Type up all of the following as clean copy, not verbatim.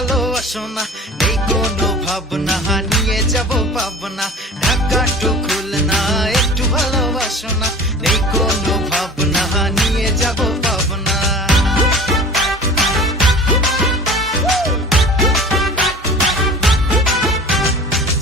ভালোবাসো না, নেই কোনো ভাবনা, নিয়ে যাব পাবনা, ঢাকা টু খুলনা, একটু ভালোবাসো না, নেই কোনো ভাবনা, নিয়ে যাব পাবনা।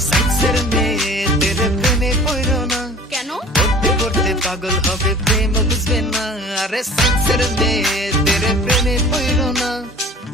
সাইন্সের মেয়েদের প্রেমে পড়ো না, কেন? পড়তে পড়তে পাগল হবে, প্রেম বুঝবে না। আরে সাইন্সের মেয়েদের প্রেমে পড়ো না,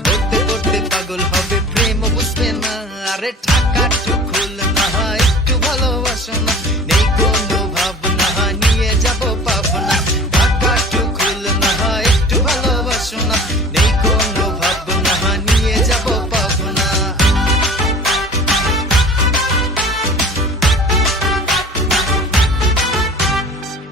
পড়তে পড়তে পাগল হবে, প্রেম বুঝবে না। আরে ঢাকা টু খুলনা, একটু ভালোবাসো না, নেই কোনো ভাবনা, নিয়ে যাব পাবনা, ঢাকা টু খুলনা, একটু ভালোবাসো না, নেই কোনো ভাবনা, নিয়ে যাব পাবনা।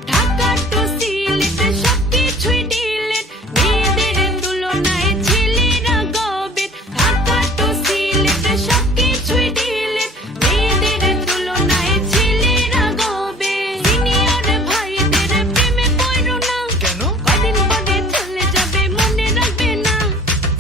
ঢাকা টু সিলেট সবকিছুই ডিলেট, মেয়েদের তুলনায় ছেলেরা গবেট। ঢাকা টু সিলেট সবকিছুই ডিলেট, মেয়েদের তুলনায় ছেলেরা গবেট। সিনিয়র ভাইদের প্রেমে পড়ো না, কেন? কদিন পরে চলে যাবে, মনে রাখবে না।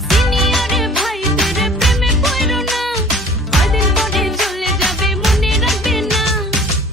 সিনিয়র ভাইদের প্রেমে পড়ো না, কদিন পরে চলে যাবে, মনে রাখবে না।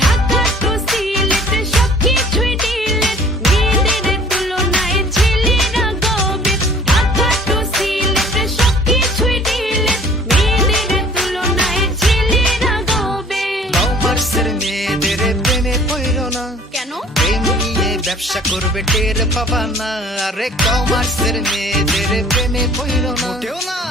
ঢাকা টু সিলেট সবকিছুই ডিলেট, মেয়েদের তুলনায় ছেলেরা গবেট। ঢাকা টু সিলেট সবকিছুই ডিলেট, মেয়েদের তুলনায় ছেলেরা গবেট। কমার্সের মেয়েদের প্রেমে পড়ো না, কেন? প্রেম নিয়ে ব্যবসা করবে, টের পাবা না। আরে কমার্সের মেয়েদের প্রেমে পড়ো না, মোটেও না,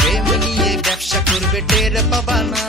প্রেম নিয়ে ব্যবসা করবে, টের পাবা না।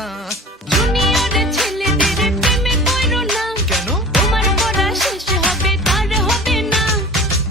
জুনিয়র ছেলেদের প্রেমে পড়ো না, কেন? তোমার পড়া শেষ হবে, তার হবে না।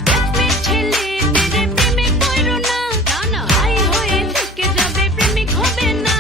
ব্যাচমেট ছেলেদের প্রেমে পড়ো না, হাই হয়ে থেকে যাবে, প্রেমিক হবে না।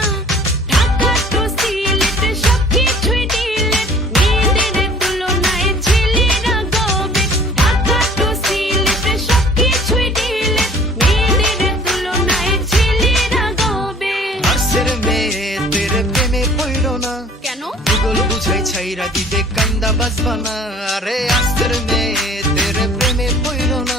ঢাকা টু সিলেট সবকিছুই ডিলেট, মেয়েদের তুলনায় ছেলেরা গবেট। ঢাকা টু সিলেট সবকিছুই ডিলেট, মেয়েদের তুলনায় ছেলেরা গবেট। আর্টসের মেয়েদের প্রেমে পড়ো না, কেন? ভূগোল বুঝাই ছাইরা দিবে, কান্দা বাজবা না। আরে আর্টসের মেয়েদের প্রেমে পড়ো না,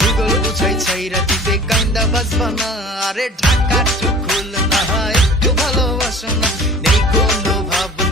ভূগোল বুঝাই ছাইরা দিবে, কান্দা বাজবা না। আরে ঢাকা টু খুলনা, একটু ভালোবাসো না, নেই কোনো ভাবনা,